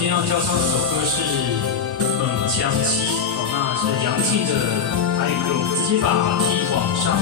今天要教唱这首歌是《猛枪七》，那是杨静的台语歌，我们直接把 key 往上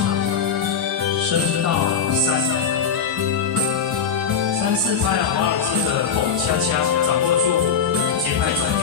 升到3，3、4拍华尔兹的蹦恰恰，掌握住节拍重点。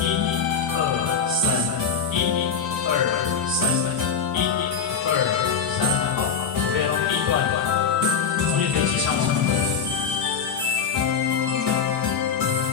1、2、3，1、2、3，1、2、3，好，准备喽，第一段，中间可以一起唱吗？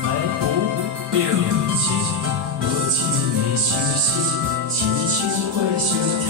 来5、6、7，无情的相思，亲像火烧天，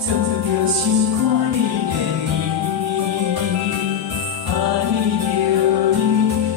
藏着心肝里的意，爱着你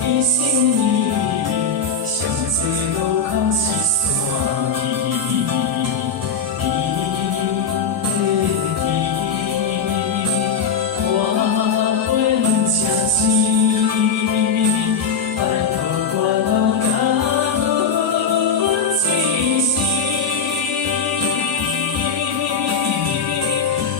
一生一世，上济路口是山去。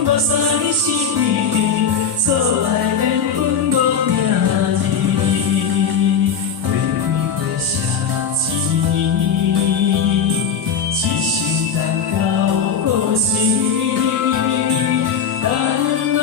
目屎是为你，错爱缘分无名字，花开花谢一年，痴心等到何时？等我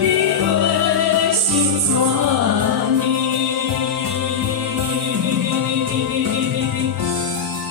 你回心转意。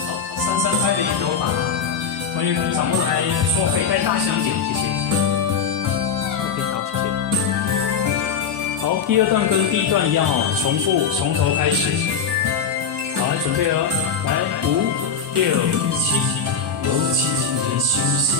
好，3、3拍的一头发，关于掌握的还错，可以再大声一点，谢谢。好，第二段跟第一段一样哦，重复，从头开始。好，来准备了，来5、6、7，无情的相思，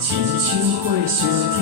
亲像火烧天，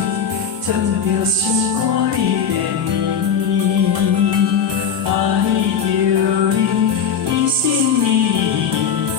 藏着心肝里的美。爱着你一生一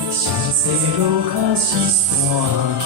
世，上济路口是山去。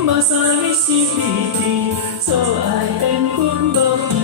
目屎你是为你，错爱缘分无名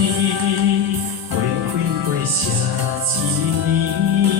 字，花开花谢一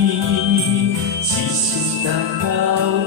年，痴心等到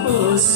何时？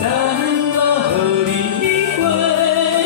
等我你回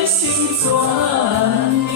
心转意。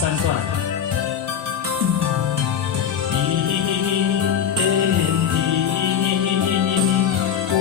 3段。我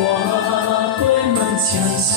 陪梦相思，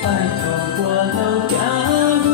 拜托我留甲阮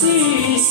一世。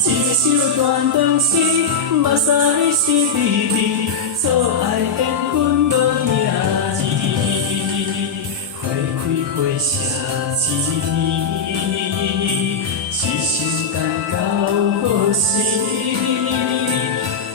一首断肠诗，目屎是为你，错爱缘分无名字。花谢一年，痴心等到何时？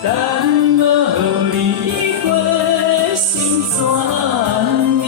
等我你回心转意。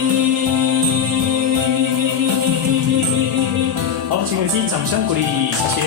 好，请耳机掌声鼓励，谢谢。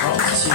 好，谢谢。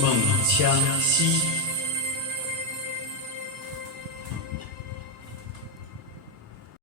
猛枪西。